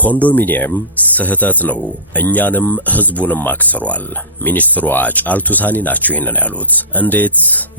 ኮንዶሚኒየም ስህተት ነው፣ እኛንም ህዝቡንም አክስሯል። ሚኒስትሯ ጫልቱ ሳኒ ናቸው ይህንን ያሉት። እንዴት?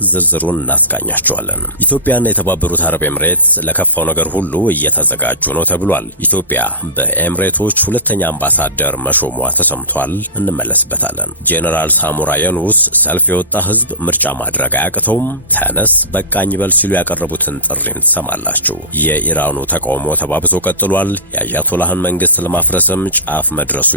ዝርዝሩን እናስቃኛቸዋለን። ኢትዮጵያና የተባበሩት አረብ ኤምሬትስ ለከፋው ነገር ሁሉ እየተዘጋጁ ነው ተብሏል። ኢትዮጵያ በኤምሬቶች ሁለተኛ አምባሳደር መሾሟ ተሰምቷል። እንመለስበታለን። ጄኔራል ሳሞራ የኑስ ሰልፍ የወጣ ህዝብ ምርጫ ማድረግ አያቅተውም፣ ተነስ በቃኝ በል ሲሉ ያቀረቡትን ጥሪን ትሰማላችሁ። የኢራኑ ተቃውሞ ተባብሶ ቀጥሏል። የአያቶላህን መንግስት ለማፍረስም ጫፍ መድረሱ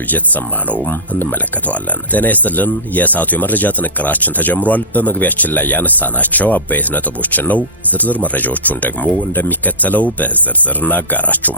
እየተሰማ ነው። እንመለከተዋለን። ጤና ይስጥልን። የሰዓቱ የመረጃ ጥንቅራችን ተጀምሯል። በመግቢያችን ላይ ያነሳናቸው አበይት ነጥቦችን ነው። ዝርዝር መረጃዎቹን ደግሞ እንደሚከተለው በዝርዝር እናጋራችሁ።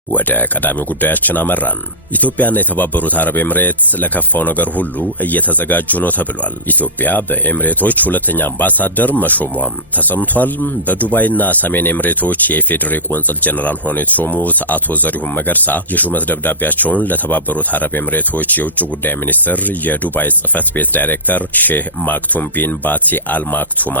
ወደ ቀዳሚ ጉዳያችን አመራን። ኢትዮጵያና የተባበሩት አረብ ኤምሬትስ ለከፋው ነገር ሁሉ እየተዘጋጁ ነው ተብሏል። ኢትዮጵያ በኤምሬቶች ሁለተኛ አምባሳደር መሾሟም ተሰምቷል። በዱባይና ሰሜን ኤምሬቶች የኢፌዴሪ ቆንጽል ጀነራል ሆነው የተሾሙት አቶ ዘሪሁን መገርሳ የሹመት ደብዳቤያቸውን ለተባበሩት አረብ ኤምሬቶች የውጭ ጉዳይ ሚኒስትር የዱባይ ጽህፈት ቤት ዳይሬክተር ሼህ ማክቱም ቢን ባቲ አል ማክቱም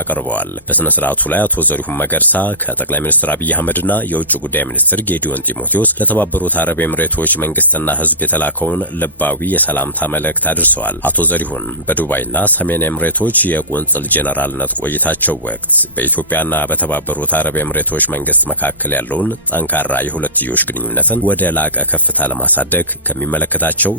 አቅርበዋል። በሥነ ሥርዓቱ ላይ አቶ ዘሪሁን መገርሳ ከጠቅላይ ሚኒስትር አብይ አህመድና የውጭ ጉዳይ ሚኒስትር ጌዲዮን ጢሞቴዎስ ለተባበሩት አረብ ኤምሬቶች መንግስትና ህዝብ የተላከውን ልባዊ የሰላምታ መልእክት አድርሰዋል። አቶ ዘሪሁን በዱባይና ሰሜን ኤምሬቶች የቆንጽል ጄኔራልነት ቆይታቸው ወቅት በኢትዮጵያና በተባበሩት አረብ ኤምሬቶች መንግስት መካከል ያለውን ጠንካራ የሁለትዮሽ ግንኙነትን ወደ ላቀ ከፍታ ለማሳደግ ከሚመለከታቸው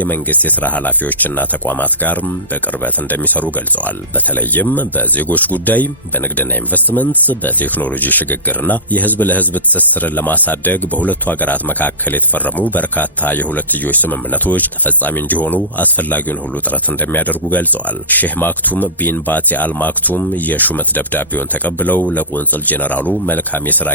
የመንግስት የሥራ ኃላፊዎችና ተቋማት ጋር በቅርበት እንደሚሰሩ ገልጸዋል። በተለይም በዜጎች ጉዳይ፣ በንግድና ኢንቨስትመንት፣ በቴክኖሎጂ ሽግግርና የህዝብ ለህዝብ ትስስርን ለማሳደግ በሁለቱ ሀገራት መካከል የተፈረሙ በርካታ የሁለትዮሽ ስምምነቶች ተፈጻሚ እንዲሆኑ አስፈላጊውን ሁሉ ጥረት እንደሚያደርጉ ገልጸዋል። ሼህ ማክቱም ቢን ባቲ አል ማክቱም የሹመት ደብዳቤውን ተቀብለው ለቆንጽል ጄኔራሉ መልካም የሥራ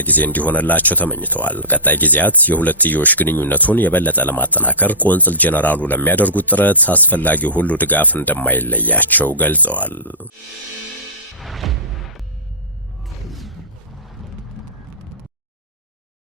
ጊዜ እንዲሆንላቸው ተመኝተዋል። በቀጣይ ጊዜያት የሁለትዮሽ ግንኙነቱን የበለጠ ለማጠናከር ቆንጽል ጄኔራሉ ለሚያደርጉት ጥረት አስፈላጊው ሁሉ ድጋፍ እንደማይለያቸው ገልጸዋል።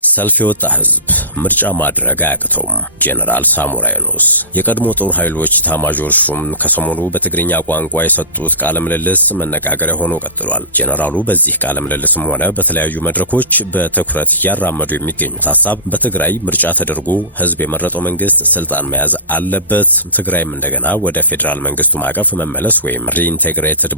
ሰልፍ የወጣ ህዝብ ምርጫ ማድረግ አያቅተውም። ጄኔራል ሳሞራ የኑስ የቀድሞ ጦር ኃይሎች ኤታማዦር ሹም ከሰሞኑ በትግርኛ ቋንቋ የሰጡት ቃለ ምልልስ መነጋገሪያ ሆኖ ቀጥሏል። ጄኔራሉ በዚህ ቃለ ምልልስም ሆነ በተለያዩ መድረኮች በትኩረት እያራመዱ የሚገኙት ሐሳብ በትግራይ ምርጫ ተደርጎ ህዝብ የመረጠው መንግስት ስልጣን መያዝ አለበት፣ ትግራይም እንደገና ወደ ፌዴራል መንግስቱ ማዕቀፍ መመለስ ወይም ሪኢንቴግሬትድ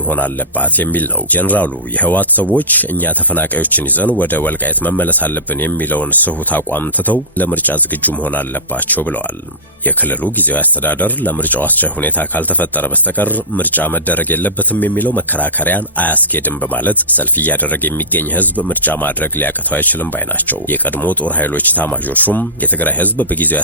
መሆን አለባት የሚል ነው። ጄኔራሉ የህወሓት ሰዎች እኛ ተፈናቃዮችን ይዘን ወደ ወልቃይት መመለስ አለብን የሚለው ስሁት አቋም ትተው ለምርጫ ዝግጁ መሆን አለባቸው ብለዋል። የክልሉ ጊዜያዊ አስተዳደር ለምርጫው አስቻይ ሁኔታ ካልተፈጠረ በስተቀር ምርጫ መደረግ የለበትም የሚለው መከራከሪያን አያስኬድም በማለት ሰልፍ እያደረገ የሚገኝ ህዝብ ምርጫ ማድረግ ሊያቅተው አይችልም ባይ ናቸው። የቀድሞ ጦር ኃይሎች ኤታማዦር ሹም የትግራይ ህዝብ በጊዜያዊ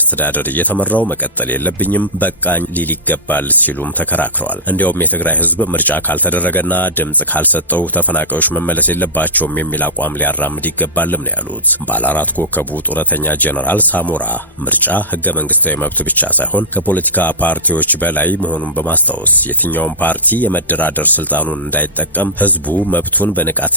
አስተዳደር እየተመራው መቀጠል የለብኝም በቃኝ ሊል ይገባል ሲሉም ተከራክረዋል። እንዲያውም የትግራይ ህዝብ ምርጫ ካልተደረገና ድምጽ ካልሰጠው ተፈናቃዮች መመለስ የለባቸውም የሚል አቋም ሊያራምድ ይገባልም ነው ያሉት። ባለ አራት ኮከቡ ጡረተኛ ጄኔራል ሳሞራ ምርጫ ህገ መንግስታዊ መብት ብቻ ሳይሆን ከፖለቲካ ፓርቲዎች በላይ መሆኑን በማስታወስ የትኛውም ፓርቲ የመደራደር ስልጣኑን እንዳይጠቀም ህዝቡ መብቱን በንቃት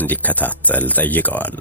እንዲከታተል ጠይቀዋል።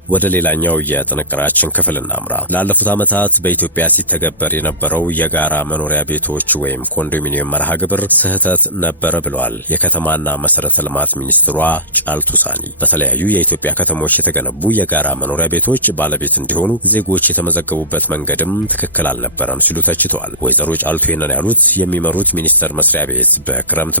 ወደ ሌላኛው የጥንቅራችን ክፍል እናምራ። ላለፉት ዓመታት በኢትዮጵያ ሲተገበር የነበረው የጋራ መኖሪያ ቤቶች ወይም ኮንዶሚኒየም መርሃ ግብር ስህተት ነበረ ብለዋል የከተማና መሰረተ ልማት ሚኒስትሯ ጫልቱ ሳኒ። በተለያዩ የኢትዮጵያ ከተሞች የተገነቡ የጋራ መኖሪያ ቤቶች ባለቤት እንዲሆኑ ዜጎች የተመዘገቡበት መንገድም ትክክል አልነበረም ሲሉ ተችተዋል። ወይዘሮ ጫልቱ ይህንን ያሉት የሚመሩት ሚኒስቴር መስሪያ ቤት በክረምት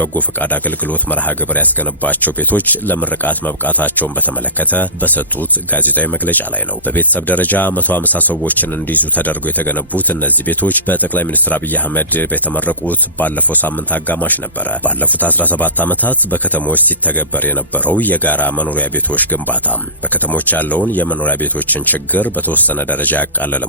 በጎ ፈቃድ አገልግሎት መርሃ ግብር ያስገነባቸው ቤቶች ለምርቃት መብቃታቸውን በተመለከተ በሰጡት ጋዜጣዊ መግለጫ ላይ ነው። በቤተሰብ ደረጃ 150 ሰዎችን እንዲይዙ ተደርገው የተገነቡት እነዚህ ቤቶች በጠቅላይ ሚኒስትር አብይ አህመድ የተመረቁት ባለፈው ሳምንት አጋማሽ ነበረ። ባለፉት 17 ዓመታት በከተሞች ሲተገበር የነበረው የጋራ መኖሪያ ቤቶች ግንባታ በከተሞች ያለውን የመኖሪያ ቤቶችን ችግር በተወሰነ ደረጃ ያቃለለ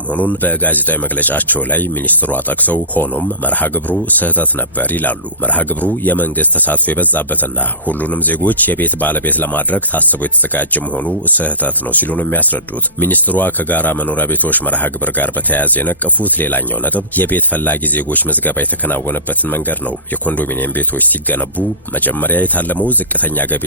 መሆኑን በጋዜጣዊ መግለጫቸው ላይ ሚኒስትሯ ጠቅሰው ሆኖም መርሃ ግብሩ ስህተት ነበር ይላሉ። መርሃ ግብሩ የመንግስት ተሳትፎ የበዛበትና ሁሉንም ዜጎች የቤት ባለቤት ለማድረግ ታስቦ የተዘጋጀ መሆኑ ስህተት ነው ሲሉ ሲሉ ነው የሚያስረዱት። ሚኒስትሯ ከጋራ መኖሪያ ቤቶች መርሃ ግብር ጋር በተያያዘ የነቀፉት ሌላኛው ነጥብ የቤት ፈላጊ ዜጎች ምዝገባ የተከናወነበትን መንገድ ነው። የኮንዶሚኒየም ቤቶች ሲገነቡ መጀመሪያ የታለመው ዝቅተኛ ገቢ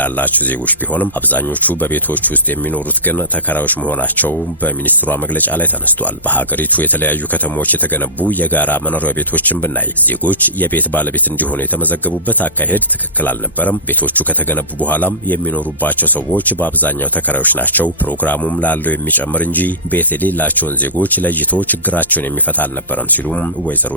ላላቸው ዜጎች ቢሆንም አብዛኞቹ በቤቶች ውስጥ የሚኖሩት ግን ተከራዮች መሆናቸው በሚኒስትሯ መግለጫ ላይ ተነስቷል። በሀገሪቱ የተለያዩ ከተሞች የተገነቡ የጋራ መኖሪያ ቤቶችን ብናይ ዜጎች የቤት ባለቤት እንዲሆኑ የተመዘገቡበት አካሄድ ትክክል አልነበረም። ቤቶቹ ከተገነቡ በኋላም የሚኖሩባቸው ሰዎች በአብዛኛው ተከራዮች ናቸው። ፕሮግራሙም ላለው የሚጨምር እንጂ ቤት የሌላቸውን ዜጎች ለይቶ ችግራቸውን የሚፈታ አልነበረም ሲሉም ወይዘሮ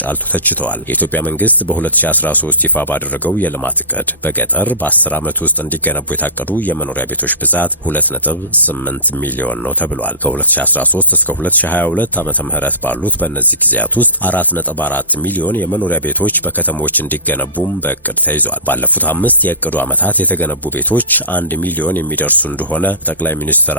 ጫልቱ ተችተዋል። የኢትዮጵያ መንግስት በ2013 ይፋ ባደረገው የልማት እቅድ በገጠር በ10 ዓመት ውስጥ እንዲገነቡ የታቀዱ የመኖሪያ ቤቶች ብዛት 2.8 ሚሊዮን ነው ተብሏል። ከ2013 እስከ 2022 ዓመተ ምህረት ባሉት በእነዚህ ጊዜያት ውስጥ 4.4 ሚሊዮን የመኖሪያ ቤቶች በከተሞች እንዲገነቡም በእቅድ ተይዟል። ባለፉት 5 የእቅዱ ዓመታት የተገነቡ ቤቶች 1 ሚሊዮን የሚደርሱ እንደሆነ ጠቅላይ ሚኒስትር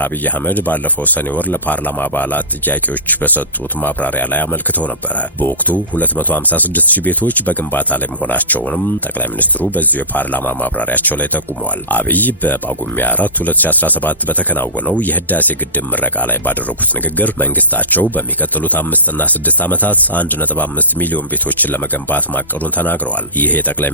አብይ አህመድ ባለፈው ሰኔ ወር ለፓርላማ አባላት ጥያቄዎች በሰጡት ማብራሪያ ላይ አመልክተው ነበረ። በወቅቱ 256,000 ቤቶች በግንባታ ላይ መሆናቸውንም ጠቅላይ ሚኒስትሩ በዚሁ የፓርላማ ማብራሪያቸው ላይ ጠቁመዋል። አብይ በጳጉሜ 4 2017 በተከናወነው የህዳሴ ግድብ ምረቃ ላይ ባደረጉት ንግግር መንግስታቸው በሚቀጥሉት 5 እና 6 ዓመታት 1.5 ሚሊዮን ቤቶችን ለመገንባት ማቀዱን ተናግረዋል። ይህ የጠቅላይ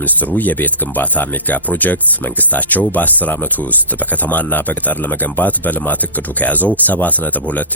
ሚኒስትሩ የቤት ግንባታ ሜጋ ፕሮጀክት መንግስታቸው በ10 ዓመት ውስጥ በከተማና በገጠር ለመገንባት በልማት እቅዱ ከያዘው 7.2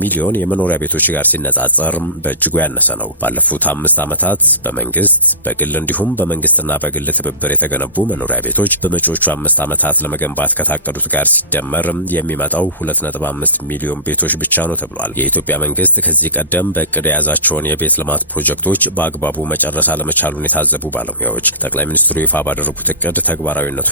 ሚሊዮን የመኖሪያ ቤቶች ጋር ሲነጻጸር በእጅጉ ያነሰ ነው። ባለፉት 5 ዓመታት በመንግስት በግል እንዲሁም በመንግስትና በግል ትብብር የተገነቡ መኖሪያ ቤቶች በመጪዎቹ 5 ዓመታት ለመገንባት ከታቀዱት ጋር ሲደመር የሚመጣው 2.5 ሚሊዮን ቤቶች ብቻ ነው ተብሏል። የኢትዮጵያ መንግስት ከዚህ ቀደም በእቅድ የያዛቸውን የቤት ልማት ፕሮጀክቶች በአግባቡ መጨረስ አለመቻሉን የታዘቡ ባለሙያዎች ጠቅላይ ሚኒስትሩ ይፋ ባደረጉት እቅድ ተግባራዊነቱ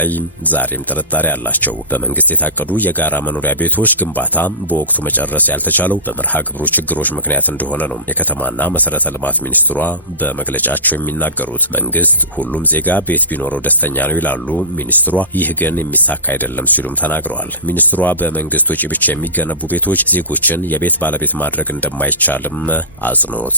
ላይ ዛሬም ጥርጣሬ አላቸው። በመንግስት የታቀዱ የጋራ መኖሪያ ቤቶች ግንባታ በወቅቱ መጨረስ ያልተቻለው በመርሃ ግብሩ ችግሮች ምክንያት እንደሆነ ነው የከተማና መሰረተ ልማት ሚኒስትሯ በመግለጫቸው የሚናገሩት። መንግስት ሁሉም ዜጋ ቤት ቢኖረው ደስተኛ ነው ይላሉ ሚኒስትሯ። ይህ ግን የሚሳካ አይደለም ሲሉም ተናግረዋል። ሚኒስትሯ በመንግስት ወጪ ብቻ የሚገነቡ ቤቶች ዜጎችን የቤት ባለቤት ማድረግ እንደማይቻልም አጽንኦት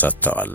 ሰጥተዋል።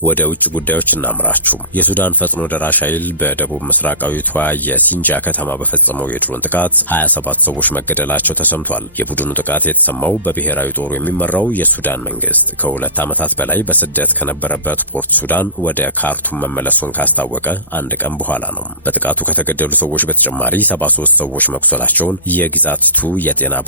ወደ ውጭ ጉዳዮች እናምራችሁ። የሱዳን ፈጥኖ ደራሽ ኃይል በደቡብ ምስራቃዊቷ የሲንጃ ከተማ በፈጸመው የድሮን ጥቃት 27 ሰዎች መገደላቸው ተሰምቷል። የቡድኑ ጥቃት የተሰማው በብሔራዊ ጦሩ የሚመራው የሱዳን መንግስት ከ2 ዓመታት በላይ በስደት ከነበረበት ፖርት ሱዳን ወደ ካርቱም መመለሱን ካስታወቀ አንድ ቀን በኋላ ነው። በጥቃቱ ከተገደሉ ሰዎች በተጨማሪ 73 ሰዎች መቁሰላቸውን የግዛቲቱ የጤና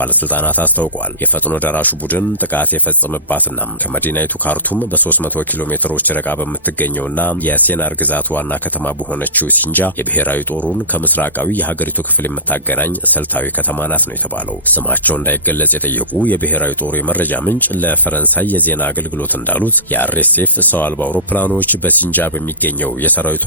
ባለስልጣናት አስታውቀዋል። የፈጥኖ ደራሹ ቡድን ጥቃት የፈጸመባትና ከመዲናይቱ ካርቱም በ300 ኪሎ ሜትሮች ርቃ በምትገኘውና የሴናር ግዛት ዋና ከተማ በሆነችው ሲንጃ የብሔራዊ ጦሩን ከምስራቃዊ የሀገሪቱ ክፍል የምታገናኝ ስልታዊ ከተማ ናት ነው የተባለው። ስማቸው እንዳይገለጽ የጠየቁ የብሔራዊ ጦሩ የመረጃ ምንጭ ለፈረንሳይ የዜና አገልግሎት እንዳሉት የአርኤስኤፍ ሰው አልባ አውሮፕላኖች በሲንጃ በሚገኘው የሰራዊቱ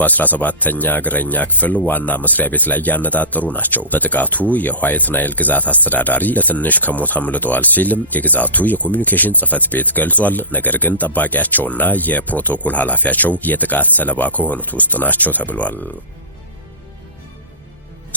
17ኛ እግረኛ ክፍል ዋና መስሪያ ቤት ላይ ያነጣጠሩ ናቸው። በጥቃቱ የዋይት ናይል ግዛት አስተዳዳሪ ለትንሽ ከሞት አምልጠዋል ሲል የግዛቱ የኮሚኒኬሽን ጽሕፈት ቤት ገልጿል። ነገር ግን ጠባቂያቸውና የፕሮቶኮል ኃላፊያቸው የጥቃት ሰለባ ከሆኑት ውስጥ ናቸው ተብሏል።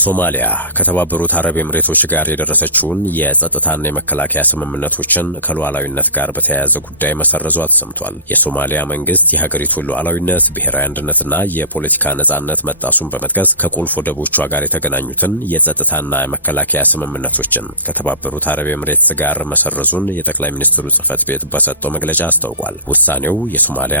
ሶማሊያ ከተባበሩት አረብ ኤምሬቶች ጋር የደረሰችውን የጸጥታና የመከላከያ ስምምነቶችን ከሉዓላዊነት ጋር በተያያዘ ጉዳይ መሰረዟ ተሰምቷል። የሶማሊያ መንግስት የሀገሪቱን ሉዓላዊነት፣ ብሔራዊ አንድነትና የፖለቲካ ነጻነት መጣሱን በመጥቀስ ከቁልፍ ወደቦቿ ጋር የተገናኙትን የጸጥታና የመከላከያ ስምምነቶችን ከተባበሩት አረብ ኤምሬትስ ጋር መሰረዙን የጠቅላይ ሚኒስትሩ ጽሕፈት ቤት በሰጠው መግለጫ አስታውቋል። ውሳኔው የሶማሊያ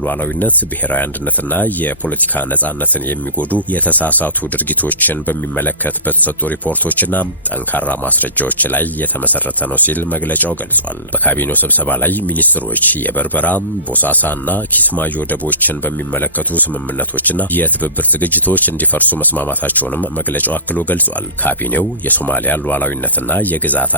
ሉዓላዊነት፣ ብሔራዊ አንድነትና የፖለቲካ ነጻነትን የሚጎዱ የተሳሳቱ ድርጊቶችን በሚመለከት በተሰጡ ሪፖርቶችና ጠንካራ ማስረጃዎች ላይ የተመሰረተ ነው ሲል መግለጫው ገልጿል። በካቢኔው ስብሰባ ላይ ሚኒስትሮች የበርበራ፣ ቦሳሳና ኪስማዮ ወደቦችን በሚመለከቱ ስምምነቶችና የትብብር ዝግጅቶች እንዲፈርሱ መስማማታቸውንም መግለጫው አክሎ ገልጿል። ካቢኔው የሶማሊያ ሉዓላዊነትና የግዛት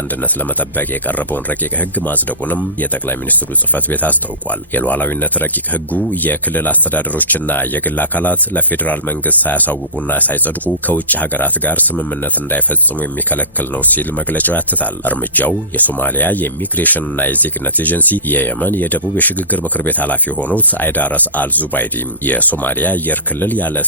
አንድነት ለመጠበቅ የቀረበውን ረቂቅ ሕግ ማጽደቁንም የጠቅላይ ሚኒስትሩ ጽሕፈት ቤት አስታውቋል። የሉዓላዊነት ረቂቅ ሕጉ የክልል አስተዳደሮችና የግል አካላት ለፌዴራል መንግስት ሳያሳውቁና ሳይጸድቁ ከውጭ ሀገራት ጋር ስምምነት እንዳይፈጽሙ የሚከለክል ነው ሲል መግለጫው ያትታል። እርምጃው የሶማሊያ የኢሚግሬሽንና የዜግነት ኤጀንሲ የየመን የደቡብ የሽግግር ምክር ቤት ኃላፊ የሆኑት አይዳረስ አልዙባይዲ የሶማሊያ አየር ክልል ያለ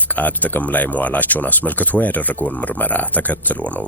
ፍቃድ ጥቅም ላይ መዋላቸውን አስመልክቶ ያደረገውን ምርመራ ተከትሎ ነው።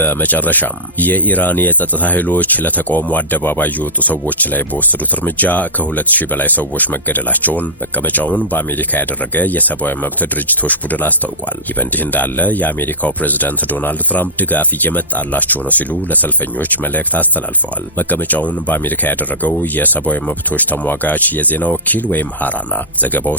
በመጨረሻም የኢራን የጸጥታ ኃይሎች ለተቃውሞ አደባባይ የወጡ ሰዎች ላይ በወሰዱት እርምጃ ከ2000 በላይ ሰዎች መገደላቸውን መቀመጫውን በአሜሪካ ያደረገ የሰብአዊ መብት ድርጅቶች ቡድን አስታውቋል። ይህ በእንዲህ እንዳለ የአሜሪካው ፕሬዝዳንት ዶናልድ ትራምፕ ድጋፍ እየመጣላቸው ነው ሲሉ ለሰልፈኞች መልእክት አስተላልፈዋል። መቀመጫውን በአሜሪካ ያደረገው የሰብአዊ መብቶች ተሟጋች የዜና ወኪል ወይም ሃራና ዘገባው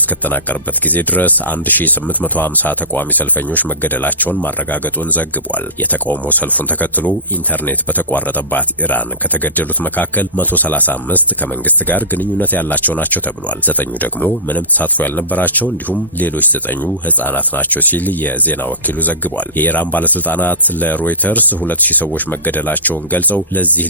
እስከተጠናቀረበት ጊዜ ድረስ 1850 ተቃዋሚ ሰልፈኞች መገደላቸውን ማረጋገጡን ዘግቧል። የተቃውሞ ሰልፉን ተከትሎ ኢንተርኔት በተቋረጠባት ኢራን ከተገደሉት መካከል 135 ከመንግስት ጋር ግንኙነት ያላቸው ናቸው ተብሏል። 9 ደግሞ ምንም ተሳትፎ ያልነበራቸው እንዲሁም ሌሎች 9 ህፃናት ናቸው ሲል የዜና ወኪሉ ዘግቧል። የኢራን ባለስልጣናት ለሮይተርስ 2000 ሰዎች መገደላቸውን ገልጸው ለዚህ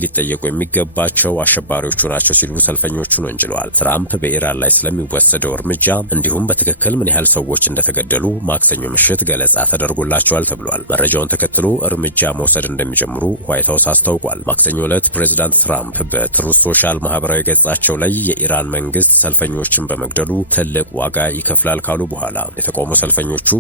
ሊጠየቁ የሚገባቸው አሸባሪዎቹ ናቸው ሲሉ ሰልፈኞቹን ወንጅለዋል። ትራምፕ በኢራን ላይ ስለሚወሰደው እርምጃ እንዲሁም በትክክል ምን ያህል ሰዎች እንደተገደሉ ማክሰኞ ምሽት ገለጻ ተደርጎላቸዋል ተብሏል። መረጃውን ተከትሎ እርምጃ መውሰድ እንደሚጀምሩ ዋይት ሃውስ አስታውቋል። ማክሰኞ ዕለት ፕሬዝዳንት ትራምፕ በትሩዝ ሶሻል ማህበራዊ ገጻቸው ላይ የኢራን መንግስት ሰልፈኞችን በመግደሉ ትልቅ ዋጋ ይከፍላል ካሉ በኋላ የተቃውሞ ሰልፈኞቹ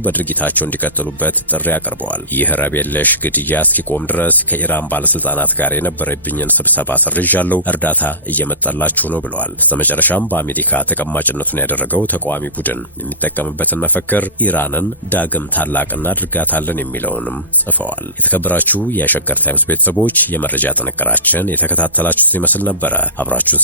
በድርጊታቸው እንዲቀጥሉበት ጥሪ አቅርበዋል። ይህ ረብ የለሽ ግድያ እስኪቆም ድረስ ከኢራን ባለስልጣናት ጋር የነበረብኝን ስብሰባ ሰርዣለሁ፣ እርዳታ እየመጣላችሁ ነው ብለዋል። በስተመጨረሻም በአሜሪካ ተቀማጭነቱን ያደረገው ተቃዋሚ ቡድን የሚጠቀምበትን መፈክር ኢራንን ዳግም ታላቅ እናድርጋታለን የሚለውንም ጽፈዋል። የተከበራችሁ የሸገር ታይምስ ቤተሰቦች የመረጃ ጥንቅራችን የተከታተላችሁት ይመስል ነበረ። አብራችሁን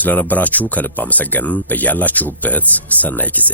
ስለነበራችሁ ከልብ አመሰገንን። በያላችሁበት ሰናይ ጊዜ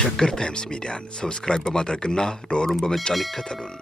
ሸገር ታይምስ ሚዲያን ሰብስክራይብ በማድረግና ደወሉን በመጫን ይከተሉን።